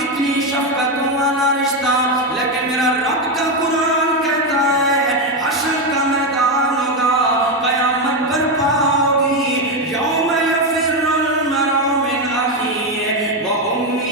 اتنی شفقتوں والا رشتہ، لیکن میرا رب کا قرآن کہتا ہے حشر کا میدان ہوگا، قیامت برپا ہوگی، یوم یفر المرء من اخیہ وامہ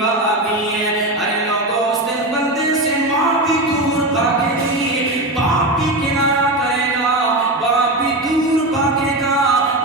وابیہ۔ ارے لوگوں اس دن بندے سے ماں بھی دور بھاگے گی، باپ بھی کنارہ کرے گا، باپ بھی دور بھاگے گا،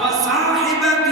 وصاحبتہ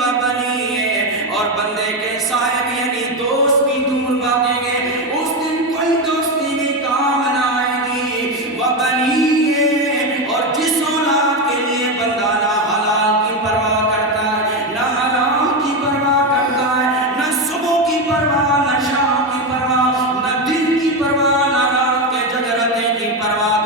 وبنیہ، اور بندے کے صاحب یعنی دوست بھی دور بھاگیں گے، اس دن کوئی دوستی بھی کام نہ آئے گی، وبنیہ، اور جس اولاد کے لیے بندہ نہ حلال کی پرواہ کرتا ہے، نہ حرام کی پرواہ کرتا ہے، نہ صبح کی پرواہ، نہ شام کی پرواہ، نہ دن کی پرواہ، نہ رات کے جگرتے کی پرواہ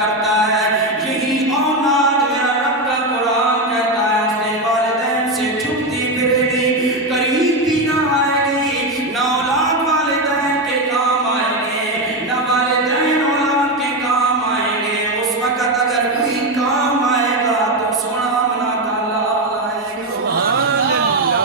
کرتا ہے، یہی اولاد میرا رب کا قرآن کہتا ہے اس دن والدین سے چھپتی پھرے گی، قریب بھی نہ آئے گی، نہ اولاد والدین کے کام آئیں گے، نہ والدین اولاد کے کام آئیں گے۔ اس وقت اگر کوئی کام آئے گا تو سونا منا کا لال آئے گا۔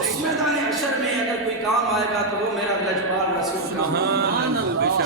اس میدان حشر میں اگر کوئی کام آئے گا تو وہ میرا لجپال رسول کا نام۔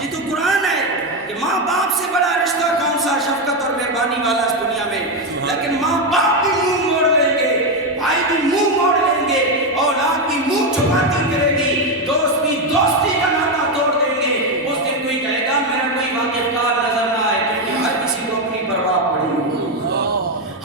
یہ تو قرآن ہے کہ ماں باپ سے بڑا رشتہ کون سا، شفقت اور مہربانی والا اس دنیا میں، لیکن ماں باپ بھی منہ موڑ لیں گے، بھائی بھی منہ موڑ لیں گے، اولاد بھی منہ چھپاتی پھرے گی، دوست بھی دوستی کا ناتا توڑ دیں گے۔ اس دن کوئی کہے گا میرا کوئی واقف کار نظر نہ آئے، کیونکہ ہر کسی کو اپنی پرواہ پڑی ہوگی،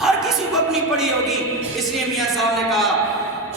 ہر کسی کو اپنی پڑی ہوگی۔ اس لیے میاں صاحب نے کہا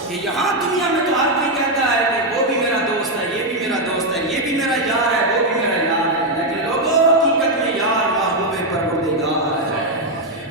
کہ یہاں دنیا میں تو ہر کوئی کہتا ہے کہ وہ بھی میرا دوست ہے، یہ بھی میرا دوست ہے، یہ بھی میرا یار ہے، وہ بھی میرا یار ہے، لیکن لوگوں حقیقت میں یار محبوب پروردگار ہے،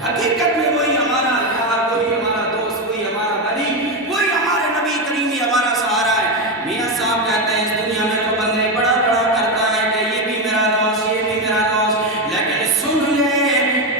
حقیقت میں وہی ہمارا یار، وہی ہمارا دوست، وہی ہمارا ولی، وہی ہمارے نبی کریم ہی ہمارا سہارا ہے۔ میاں صاحب کہتے ہیں اس دنیا میں تو بندے بڑا بڑا کرتا ہے کہ یہ بھی میرا دوست، یہ بھی میرا دوست، لیکن سن لے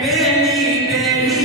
بیلی بیلی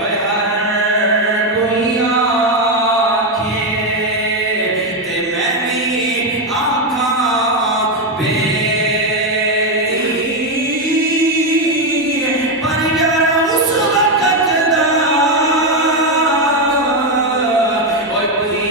اے ہر کوئی آنکھیں تے میں بھی آنکھاں بیلی، پر یار اس وقت دا اوئے کوئی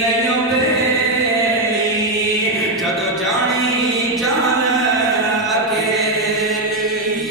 نہیں بیلی، جدو جانی جان اکیلی۔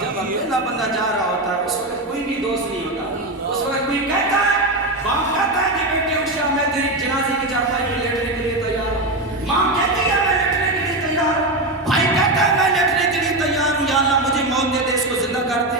جب اکیلا بندہ جا رہا ہوتا ہے اس وقت کوئی بھی دوست نہیں ہوتا، اس وقت کوئی کہتا ہے، باپ کہتا ہے کہ بیٹے اٹھا میں تیری جنازے کی چارپائی میں لیٹنے کے لیے تیار ہوں، ماں کہتی ہے میں لیٹنے کے لیے تیار ہوں، بھائی کہتا ہے میں لیٹنے کے لیے تیار ہوں، یا اللہ مجھے موت دے دے، اس کو زندہ کر دے۔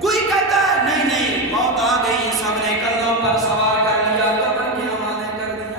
کوئی کہتا ہے نہیں نہیں موت آ گئی، سب نے کندھوں پر سوار کر لیا، قبر کے حوالے کر دیا،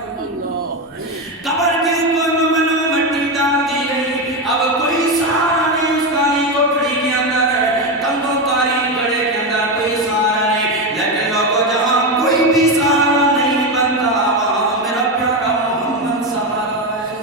قبر کے اوپر مٹی ڈال دی گئی، اب کوئی سہارا نہیں اس کالی کوٹڑی کے اندر، کندھوں کاری گڑے کے اندر کوئی سہارا نہیں، لیکن لوگوں جہاں کوئی بھی سہارا نہیں بنتا وہاں میرا پیارا محمد سہارا ہے۔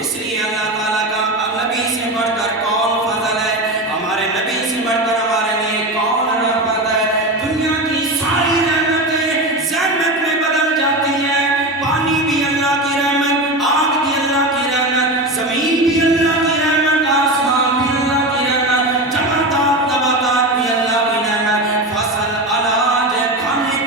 اس لیے اللہ تعالیٰ کا نبی سے بڑھ کر کون فضل ہے، ہمارے نبی سے بڑھ کر ہمارے لیے کون رحمت ہے۔ دنیا کی ساری رحمتیں زحمت میں بدل جاتی ہیں، پانی بھی اللہ کی رحمت، آگ بھی اللہ کی رحمت، زمین بھی اللہ کی رحمت، آسمان بھی اللہ کی رحمت، جمادات نباتات بھی اللہ کی رحمت، فصل اناج کھانے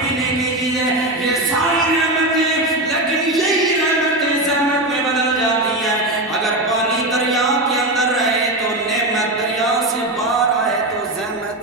پینے کی چیزیں، یہ ساری رحمتیں، لیکن یہی رحمتیں زحمت میں بدل جاتی ہیں۔ اگر پانی دریا کے اندر رہے تو نعمت، دریا سے باہر آئے تو زحمت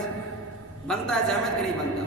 بنتا ہے، زحمت کہ نہیں بنتا؟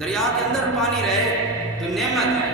دریا کے اندر پانی رہے تو نعمت ہے،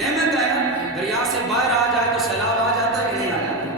نعمت ہے، دریا سے باہر آ جائے تو سیلاب آ جاتا ہے کہ نہیں آ جاتا؟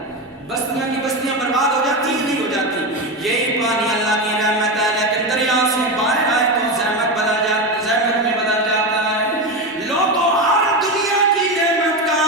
بستیاں کی بستیاں برباد ہو جاتی ہیں نہیں ہو جاتی؟ یہی پانی اللہ کی رحمت ہے، لیکن دریا سے باہر آئے تو زحمت زحمت میں بدل جاتا ہے۔ لوگوں ہر دنیا کی نعمت کا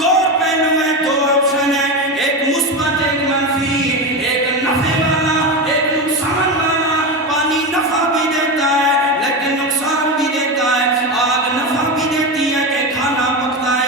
دو پہلو ہے، دو آپشن ہے، ایک مثبت ایک منفی، ایک نفع والا ایک نقصان والا۔ پانی نفع بھی دیتا ہے لیکن نقصان بھی دیتا ہے، آگ نفع بھی دیتی ہے کہ کھانا پکتا ہے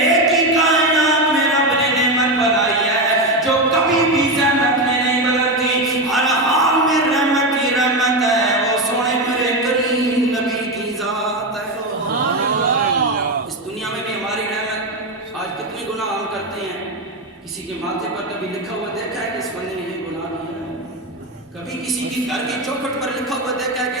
گھر کی چوکھٹ پر لکھا ہوا دیکھا ہے کہ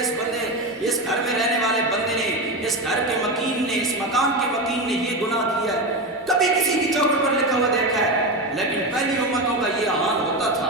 اس گھر میں رہنے والے بندے نے، اس گھر کے مکین نے، اس مکان کے مکین نے یہ گناہ کیا ہے، کبھی کسی کی چوکھٹ پر لکھا ہوا دیکھا ہے؟ لیکن پہلی امتوں کا یہ حال ہوتا تھا،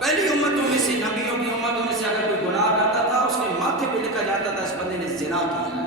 پہلی امتوں میں سے، نبیوں کی امتوں میں سے اگر کوئی گناہ کرتا تھا اس کے ماتھے پہ لکھا جاتا تھا اس بندے نے زنا کیا ہے،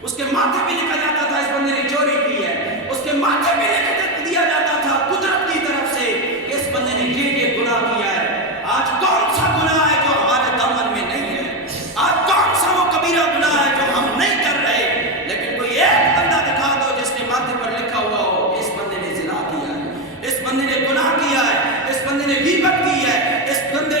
اس کے ماتھے پہ لکھا جاتا تھا اس بندے نے چوری کی ہے، اس کے ماتھے پہ لکھ دیا جاتا تھا قدرت کی طرف سے کہ اس بندے نے یہ گناہ کیا ہے۔ آج کون سا گناہ ہے جو ہمارے دامن میں نہیں ہے؟ آج کون سا وہ کبیرہ گناہ ہے جو ہم نہیں کر رہے؟ لیکن کوئی ایک بندہ دکھا دو جس کے ماتھے پر لکھا ہوا ہو اس بندے نے زنا کیا ہے، اس بندے نے گناہ کیا ہے، اس بندے نے غیبت کی ہے، اس بندے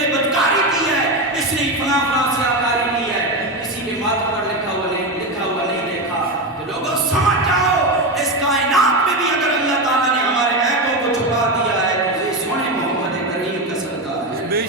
نے بدکاری کی ہے، اس نے فلاں سیاکاری کی ہے، کسی کے ماتھے پر لکھا ہوا نہیں دیکھا۔ تو لوگوں سمجھ جاؤ اس کائنات میں بھی اگر اللہ تعالیٰ نے ہمارے عیبوں کو چھپا دیا ہے تو یہ سونے محمد کریم کا صدقہ ہے۔ بے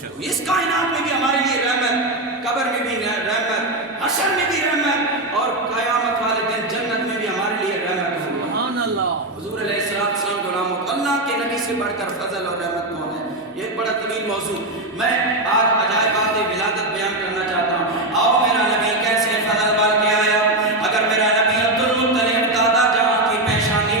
شک اس کائنات میں بھی ہمارے لیے رحمت، قبر میں بھی رحمت، حشر میں بھی رحمت، اور قیامت والے دن جنت میں بھی ہمارے لیے رحمت ہے۔ سبحان اللہ۔ حضور علیہ السلام غلاموں، اللہ کے نبی سے بڑھ کر فضل اور رحمت کون ہے؟ یہ ایک بڑا طویل موضوع، میں آج عجائبات ولادت بیان کرنا چاہتا ہوں۔ آؤ میرا نبی کیسے فضل بن کے آیا؟ اگر میرا نبی عبد المطلب دادا جان کی پیشانی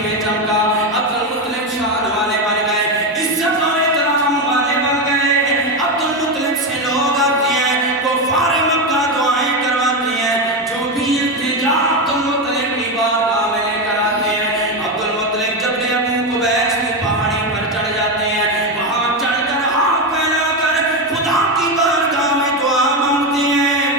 میں چمکا، عبد المطلب شان والے بن گئے، عزت اور احترام والے بن گئے، عبد المطلب سے لوگ آتے ہیں، کفار مکہ دعائیں کرواتے ہیں، جو بھی التجا عبد المطلب کی بارگاہ میں لے کر آتے ہیں۔ عبد المطلب جب ابو قبیس کی پہاڑی پر چڑھ جاتے ہیں، وہاں چڑھ کر ہاتھ پھیلا کر خدا کی بارگاہ میں دعا مانگتے ہیں،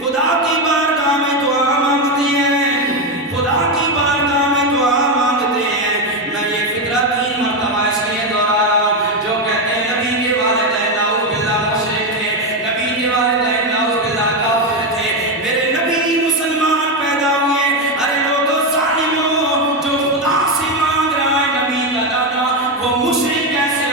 خدا کی بارگاہ میں دعا مانگتے ہیں، خدا کی بارگاہ میں دعا مانگتے ہیں۔ میں یہ فکرہ 3 مرتبہ اس لیے دوہرا رہا ہوں، جو کہتے ہیں نبی کے والدین نعوذ باللہ مشرک تھے، نبی کے والدین نعوذ باللہ کافر تھے، میرے نبی مسلمان پیدا ہوئے۔ ارے لوگوں ظالموں، جو خدا سے مانگ رہا ہے نبی کا دادا، وہ مشرک کیسے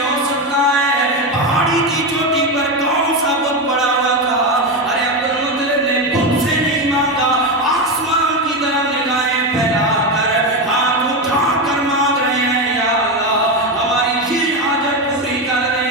ہو سکتا ہے؟ پہاڑی کی چوٹی پر کون سا بت پڑا ہوا تھا؟ ارے عبد المطلب نے بت سے نہیں مانگا، آسمان کی طرف نگاہیں پھیلا کر ہاتھ اٹھا کر مانگ رہے ہیں، یا اللہ ہماری یہ حاجت پوری کر دے۔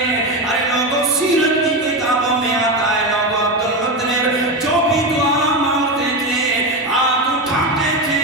ارے لوگوں سیرت کی کتابوں میں آتا ہے، لوگوں عبد المطلب جو بھی دعا مانگتے تھے ہاتھ اٹھاتے تھے،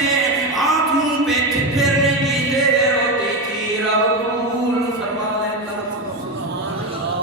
ہاتھ منہ پہ پھیرنے کی دیر ہوتی تھی، رب قبول فرما لیتا۔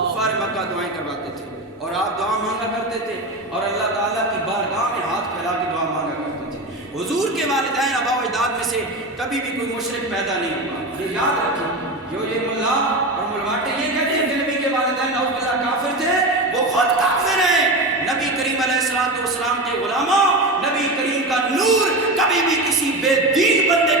کفار مکہ دعائیں کرواتے تھے اور آپ دعا مانگا کرتے تھے، اور اللہ تعالیٰ کی بارگاہ میں ہاتھ پھیلا کے دعا مانگا کرتے تھے۔ حضور کے والدین آبا و اجداد میں سے کبھی بھی کوئی مشرک پیدا نہیں ہوا، یہ یاد رکھیں۔ جو یہ ملا اور ملواٹے یہ کہتے ہیں کہ نبی کے والدین نعوذ باللہ کافر تھے، وہ خود کافر ہیں۔ نبی کریم علیہ السلام کے غلاموں، نبی کریم کا نور کبھی بھی کسی بے دین بندے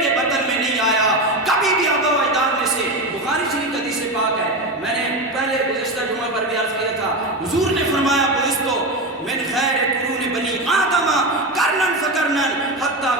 کے بدن میں نہیں آیا، کبھی بھی آبا و اجداد میں سے۔ بخاری شریف حدیث پاک ہے، میں نے پہلے گزشتہ جمعہ پر بھی عرض کیا تھا، حضور نے فرمایا بعثتُ من خیر قرون بنی آدم قرنًا فقرنًا حتی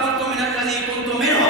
کنت من الذی کنت منہ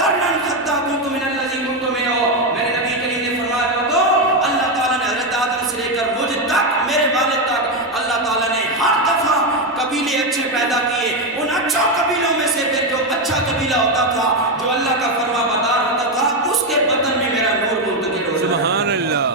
قرنًا حتی کنت من الذی کنت منہ۔ میرے نبی کریم نے فرمایا لوگوں، اللہ تعالیٰ نے حضرت آدم سے لے کر مجھ تک، میرے والد تک، اللہ تعالیٰ نے ہر دفعہ قبیلے اچھے پیدا کیے، ان اچھا قبیلوں میں سے پھر جو اچھا قبیلہ ہوتا تھا، جو اللہ کا فرما بردار ہوتا تھا، اس کے بدن میں میرا نور منتقل ہو جاتا۔ سبحان اللہ۔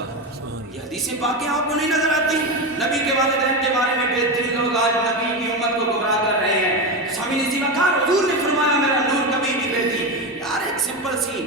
یہ حدیثیں پاکیں آپ کو نہیں نظر آتی؟ نبی کے والدین کے بارے میں بے دین لوگ آج نبی کی امت کو گمراہ کر رہے ہیں۔ سامعین عزیز وقار، حضور نے فرمایا میرا نور کبھی بھی بے دین۔ یار ایک سمپل سی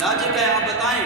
لاجک ہے، آپ بتائیں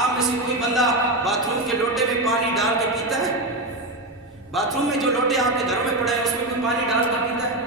آپ میں سے کوئی بندہ باتھ روم کے لوٹے میں پانی ڈال کے پیتا ہے؟ باتھ روم میں جو لوٹے آپ کے گھروں میں پڑے ہیں اس میں کوئی پانی ڈال کر پیتا ہے؟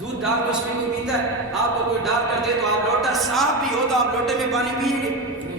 دودھ ڈال کے اس میں کوئی پیتا ہے؟ آپ کو کوئی ڈال کر دے تو آپ لوٹا صاف بھی ہو تو آپ لوٹے میں پانی پیئیں گے؟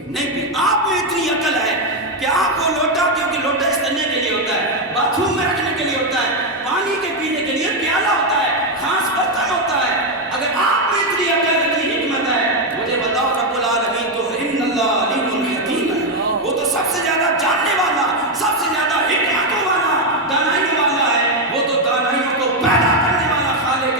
نہیں پی۔ آپ میں اتنی عقل ہے کہ آپ کو لوٹا، کیونکہ لوٹا استننے کے لیے ہوتا ہے، باتھ روم میں رکھنے کے لیے ہوتا ہے، پانی کے پینے کے لیے پیالہ ہوتا ہے، خاص برتن ہوتا ہے۔ اگر آپ میں اتنی عقل، اتنی حکمت ہے، مجھے بتاؤ رب العالمین تو ان اللہ علیم حکیم ہے، وہ تو سب سے زیادہ جاننے والا، سب سے زیادہ حکمتوں والا، دانائی والا ہے، وہ تو دانائیوں کو پیدا کرنے والا خالق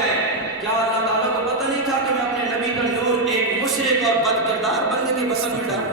ہے۔ کیا اللہ تعالیٰ کو پتہ نہیں تھا کہ میں اپنے نبی کا نور ایک مشرک اور بد کردار بندے کے بسن میں ڈالوں؟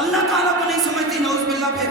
اللہ تعالیٰ کو نہیں سمجھتی نعوذ باللہ۔ پھر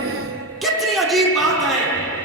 کتنی عجیب بات ہے،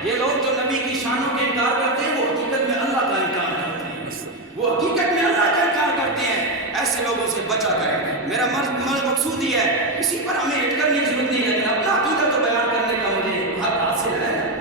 یہ لوگ جو نبی کی شانوں کے انکار کرتے ہیں وہ حقیقت میں اللہ کا انکار کرتے ہیں، وہ حقیقت میں اللہ کا انکار کرتے ہیں۔ ایسے لوگوں سے بچا کریں۔ میرا مقصود یہ ہے، کسی پر ہمیں ہٹ کرنے کی ضرورت نہیں ہے، لیکن اپنا عقیدہ تو بیان کرنے کا مجھے حق حاصل ہے۔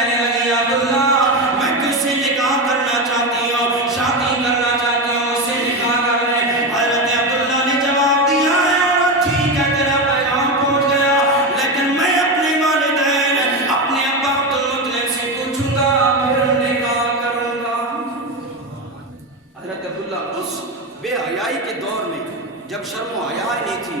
اللہ اس بے حیائی کے دور میں جب شرم و حیا نہیں تھی،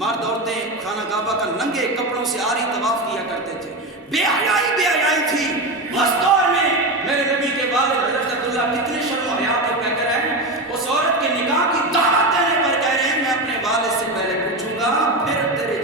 مرد عورتیں خانہ کعبہ کا ننگے کپڑوں سے آری طواف کیا کرتے تھے، بے حیائی تھی، اس دور میں میرے نبی کے والد حضرت عبداللہ کتنے شرم و حیا کے کہہ رہے ہیں، اس عورت کے نکاح کی دعوت دینے پر کہہ رہے ہیں میں اپنے والد سے پہلے پوچھوں گا پھر تیرے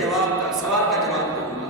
سوال کا جواب دوں گا۔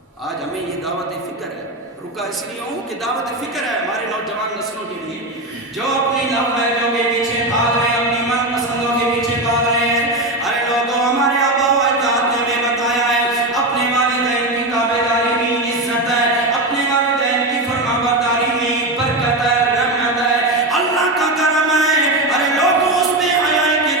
آج ہمیں یہ دعوت فکر ہے، رکا اس لیے ہوں کہ دعوت فکر ہے ہمارے نوجوان نسلوں کے لیے جو اپنی لو میرجوں کے پیچھے بھاگ رہے ہیں، اپنی من پسندوں کے پیچھے بھاگ رہے ہیں۔ ارے لوگوں، ہمارے آبا و اجداد نے ہمیں بتایا ہے اپنے والدین کی تابعداری میں عزت ہے، اپنے والدین کی فرمانبرداری میں برکت ہے، رحمت ہے، اللہ کا کرم ہے۔ ارے لوگوں، اس بے حیائی کے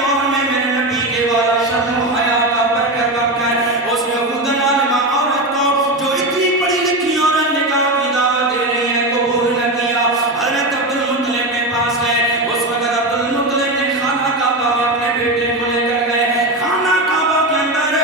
دور میں میرے نبی کے والد شرم و حیا کا برکت بن کر اس نے خودن عالمہ عورت کو جو اتنی پڑھی لکھی عورت نکاح کی دعوت دے رہی ہے قبول نہ کیا۔ حضرت عبدالمطلب کے پاس گئے، اس وقت عبدالمطلب نے خانہ کعبہ میں اپنے بیٹے کو لے کر گئے، خانہ کعبہ کے اندر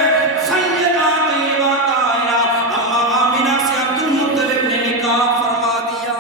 سیدہ طیبہ طاہرہ اما آمنہ سے عبدالمطلب نے نکاح فرما دیا۔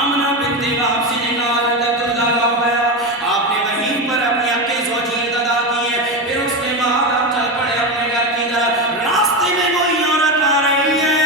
آمنہ بنت وہب سے نکاح حضرت اللہ کا ہو گیا، آپ نے وہیں پر اپنی حق زوجیت ادا کی ہے۔ پھر اس کے بعد آپ چل پڑے اپنے گھر کی طرف، راستے میں کوئی عورت آ رہی ہے،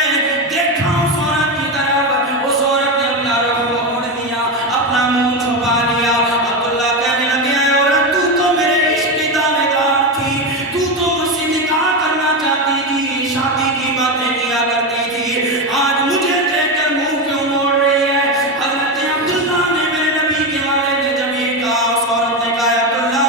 دیکھا اس عورت کی طرف، اس عورت نے اپنا رخ موڑ لیا، اپنا منہ چھپا لیا۔ عبداللہ کہنے لگے اے عورت، تو میرے عشق کی دعوے دار تھی، تو مجھ سے نکاح کرنا چاہتی تھی، شادی کی باتیں کیا کرتی تھی، آج مجھے دیکھ کر منہ کیوں موڑ رہی ہے؟ حضرت عبداللہ نے میرے نبی کے والد نے جب یہ کہا، اس عورت نے کہا عبداللہ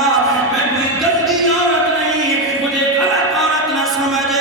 میں کوئی گندی عورت نہیں، مجھے غلط عورت نہ سمجھ،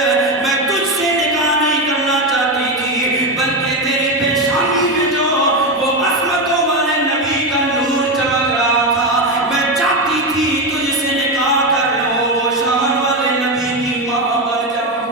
میں تجھ سے نکاح نہیں کرنا چاہتی تھی، بلکہ تیری پیشانی میں جو وہ عظمتوں والے نبی کا نور چمک رہا تھا، میں چاہتی تھی تجھ سے نکاح کر لوں، وہ شان والے نبی کی ماں بن جاؤں۔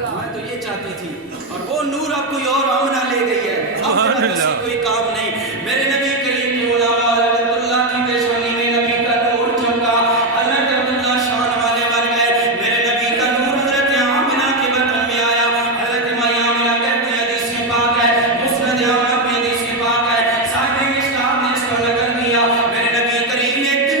میں تو یہ چاہتی تھی، اور وہ نور اب کوئی اور آمنہ لے گئی ہے، اب میرا کسی کوئی کام نہیں۔ میرے نبی کریم کے علماء حضرت عبداللہ کی پیشانی میں نبی کا نور چمکا، حضرت عبداللہ شان والے بن گئے، میرے نبی کا نور حضرت آمنہ کے بدن میں آیا۔ حضرت مائی آمنہ کہتے ہیں حدیث سے پاک ہے، مسند احمد میں حدیث سے پاک ہے، صاحب مشکات نے اس کو نقل کیا، میرے نبی کریم ایک دن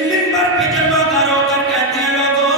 منبر پہ جلوہ گر ہو کر کہتے ہیں لوگوں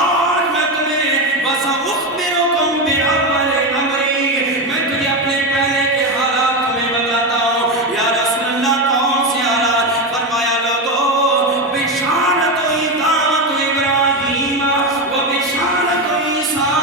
آج میں تمہیں وَسَأُخْبِرُكُمْ بِأَوَّلِ أَمْرِي، میں تجھے اپنے پہلے کے حالات تمہیں بتاتا ہوں۔ یا رسول اللہ کون سے حالات؟ فرمایا لوگوں بشارت و دعوت ابراہیم و بشارت عیسیٰ،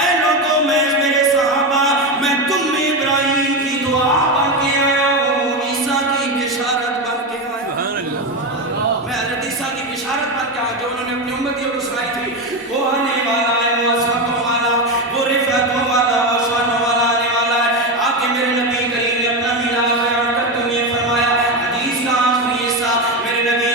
اے لوگوں میں میرے صحابہ میں تم میں ابراہیم کی دعا بن کے آیا ہوں، عیسیٰ کی بشارت بن کے آیا ہوں، میں حضرت عیسیٰ کی بشارت بن کے آیا جو انہوں نے اپنی امتیوں کو سنائی تھی، وہ آنے والا ہے، وہ عظمتوں والا، وہ رفعتوں والا، وہ شانوں والا آنے والا ہے۔ آگے میرے نبی کریم نے اپنا میلاد بیان کرتے ہوئے فرمایا، حدیث کا آخری حصہ میرے نبی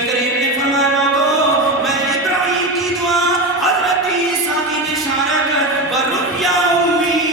کریم نے فرمایا لوگوں میں ابراہیم کی دعا، حضرت عیسیٰ کی بشارت، وَرُؤْيَا أُمِّي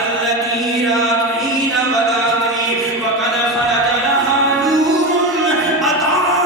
الَّتِي رَأَتْ حِينَ وَلَدَتْنِي وَقَدْ خَرَجَ لَهَا نُورٌ أَضَاءَ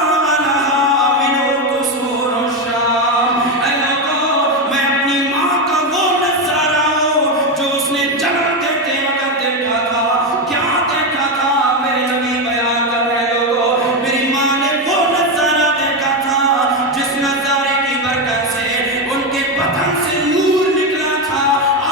لَهَا مِنْهُ قُصُورُ الشَّامِ، اے لوگوں میں اپنی ماں کا وہ نظارہ ہوں جو اس نے جنم دیتے وقت دیکھا تھا، کیا دیکھا تھا؟ میرے نبی بیان کر رہے لوگوں میری ماں نے وہ نظارہ دیکھا تھا جس نظارے کی برکت سے ان کے بدن سے نور نکلا تھا۔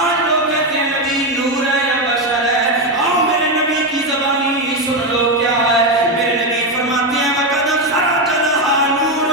آج لوگ کہتے ہیں نبی نور ہے یا بشر ہے، آؤ میرے نبی کی زبانی سن لو کیا ہے۔ میرے نبی فرماتے ہیں وَقَدْ خَرَجَ لَهَا نُورٌ،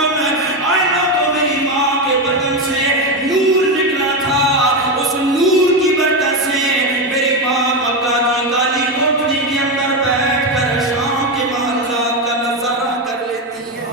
آئے لوگوں میری ماں کے بدن سے نور نکلا تھا، اس نور کی برکت سے میری ماں مکہ کی کالی کوٹھری کے اندر بیٹھ کر شام کے محلات کا نظارہ کر لیتی ہے۔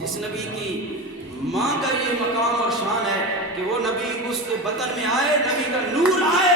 جس نبی کی ماں کا یہ مقام اور شان ہے کہ وہ نبی اس کے بدن میں آئے، نبی کا نور آئے،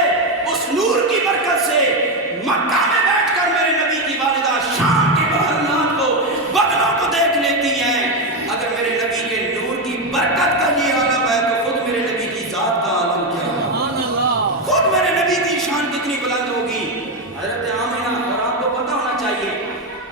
اس نور کی برکت سے مکہ میں بیٹھ کر میرے نبی کی والدہ شام کے محلات کو بدنوں کو دیکھ لیتی ہیں۔ اگر میرے نبی کے نور کی برکت کا یہ عالم ہے تو خود میرے نبی کی ذات کا عالم کیا ہے؟ خود میرے نبی کی شان کتنی بلند ہوگی۔ حضرت آمنہ، اور آپ کو پتہ ہونا چاہیے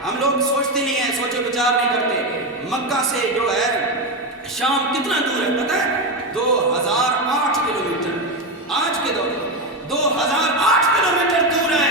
ہم لوگ سوچتے نہیں ہیں، سوچے بچار نہیں کرتے، مکہ سے جو ہے شام کتنا دور ہے پتہ ہے؟ 2008 کلومیٹر، آج کے دور 2008 کلومیٹر دور ہے۔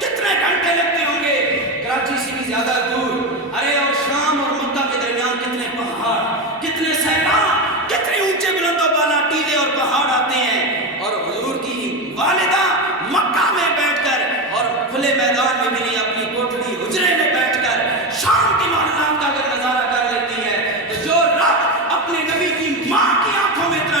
کتنے گھنٹے لگتے ہوں گے؟ کراچی سے بھی زیادہ دور. ارے اور شام اور مکہ کے درمیان کتنے پہاڑ, کتنے صحرا, کتنے اونچے بلند و بالا ٹیلے اور پہاڑ آتے ہیں. اور حضور کی والدہ مکہ میں بیٹھ کر, اور کھلے میدان میں بھی نہیں, اپنی کوٹھڑی حجرے میں بیٹھ کر شام کے محلات کا اگر نظارہ کر لیتی ہے, تو جو رب اپنے نبی کی ماں کی آنکھوں میں اتنا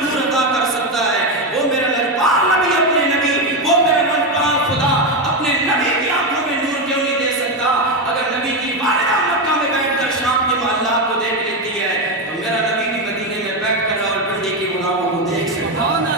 نور عطا کر سکتا ہے, وہ میرا لجپال نبی, اپنے نبی, وہ میرا لجپال خدا اپنے نبی کی آنکھوں میں نور کیوں نہیں دے سکتا؟ اگر نبی کی والدہ مکہ میں بیٹھ کر شام کے محلات کو دیکھ لیتی ہے, تو میرا نبی بھی مدینے میں بیٹھ کر راولپنڈی کے غلاموں کو دیکھ سکتا ہے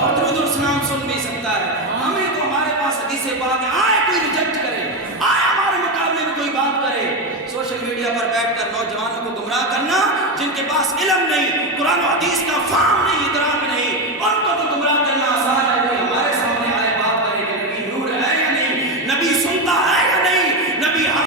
اور درود و سلام سن بھی سکتا ہے. ہمیں تو ہمارے پاس حدیث پاک ہے, آئے کوئی ریجیکٹ کرے, آئے ہمارے مقابلے میں کوئی بات کرے. سوشل میڈیا پر بیٹھ کر نوجوانوں کو گمراہ کرنا, جن کے پاس علم نہیں, قرآن و حدیث کا فہم نہیں, ادراک نہیں,